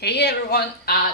Hey everyone,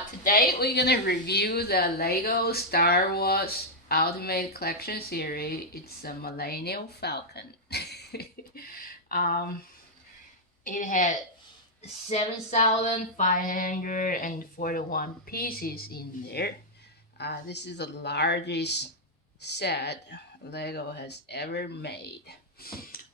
today we're gonna review the Lego Star Wars Ultimate Collection series. It's the Millennium Falcon. um, it had 7,541 pieces in there. This is the largest set Lego has ever made.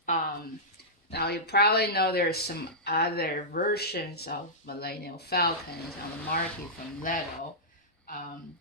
Um, Now you probably know there's some other versions of Millennium Falcons on the market from Lego.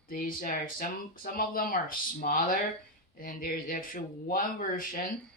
These are some of them are smaller, and there's actually one version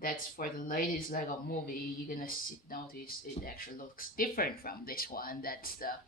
that's for the latest Lego movie. You're gonna notice it actually looks different from this one. That's the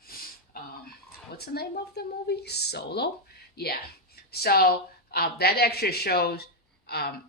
what's the name of the movie? Solo. Yeah. So that actually shows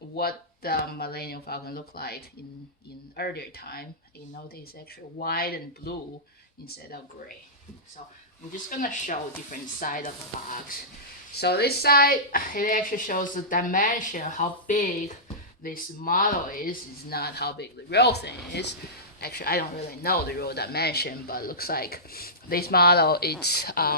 what the Millennium Falcon looked like in earlier time. You know, it's actually white and blue instead of gray. So I'm just gonna show different side of the box. So this side, it actually shows the dimension, how big this model is. It's not how big the real thing is. Actually, I don't really know the real dimension, but it looks like this model it's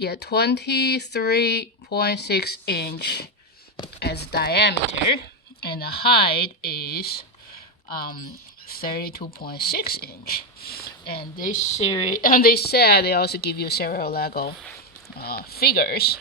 23.6 inch as diameter, and the height is 32.6 inch. And this series, and they said they also give you several Lego figures.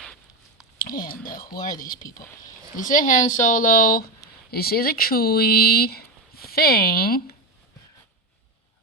And who are these people? This is Han Solo. This is a Chewie, Finn,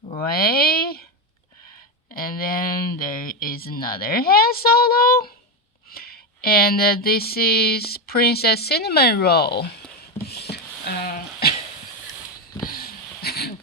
Ray, and then there is another Han Solo. And this is Princess Cinnamon Roll.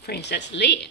Princess Leia.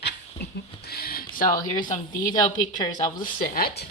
So here's some detailed pictures of the set.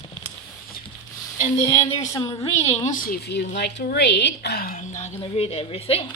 And then there's some readings if you like to read. I'm not gonna read everything.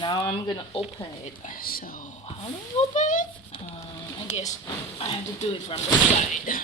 Now I'm gonna open it. So how do I open it? I guess I have to do it from the side.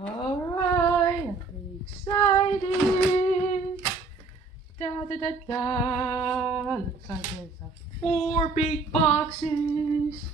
Alright, I'm pretty excited. Da da da da. Looks like there's 4 big boxes.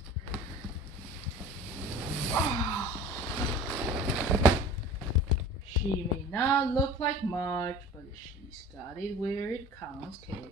She may not look like much, but she's got it where it counts. Okay.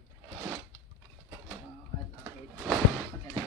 I love it. Look at that.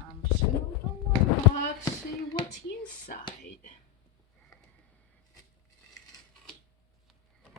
I'm just gonna open one box, see what's inside.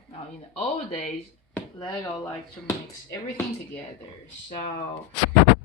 Now, in the old days, Lego likes to mix everything together, so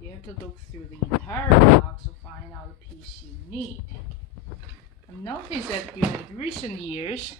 you have to look through the entire box to find out the piece you need. I've noticed that in recent years,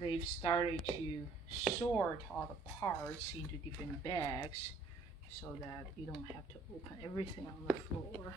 they've started to sort all the parts into different bags so that you don't have to open everything on the floor.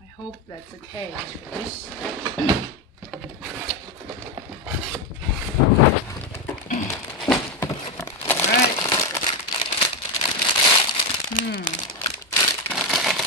I hope that's the case for this.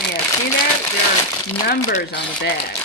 Yeah, see that? There are numbers on the bag.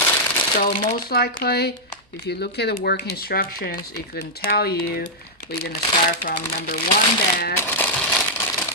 So most likely, if you look at the work instructions, it can tell you we're going to start from number 1 bag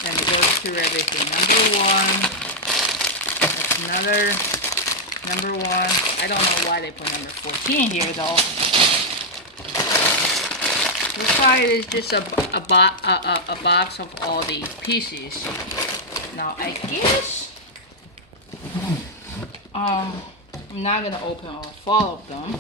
and go through everything. Number 1, that's another number 1. I don't know why they put number 14 here though. This side is just a box of all the pieces. Now I guess I'm not gonna open all of them,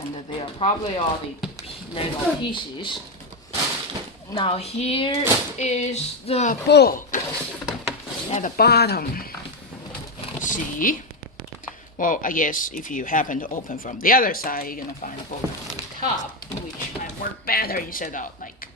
and they are probably all the Lego pieces. Now here is the book at the bottom. See? Well, I guess if you happen to open from the other side, you're gonna find the book at the top, which might work better instead of like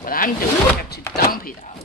what I'm doing. You have to dump it out.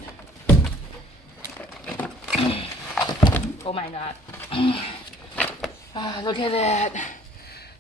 Oh my god. Look at that.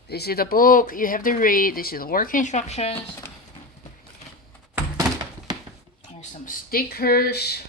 This is the book you have to read. This is the work instructions. Here's some stickers.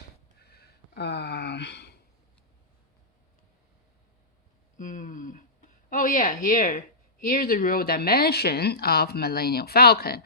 Oh yeah, here's the real dimension of Millennium Falcon.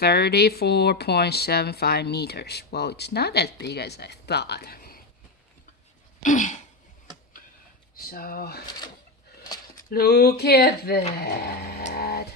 34.75 meters. Well, it's not as big as I thought. So, look at that.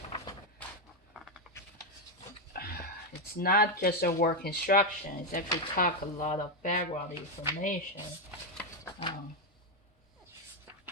It's not just a work instruction. It's actually talk a lot of background information.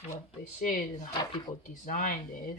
What this is and how people designed it.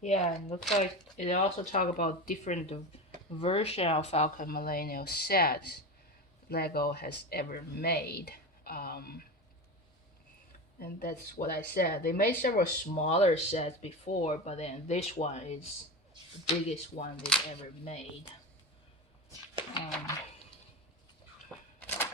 Yeah, it looks like it also talk about different version of Falcon Millennium sets Lego has ever made. And that's what I said. They made several smaller sets before, but then this one is the biggest one they've ever made.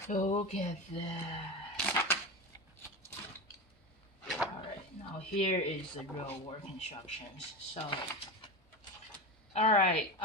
Look at that. Alright, now here is the real work instructions. So, alright,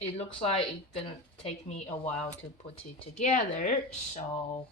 it looks like it's gonna take me a while to put it together. So,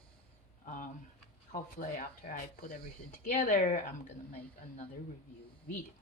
hopefully after I put everything together, I'm gonna make another review video.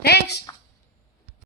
Thanks!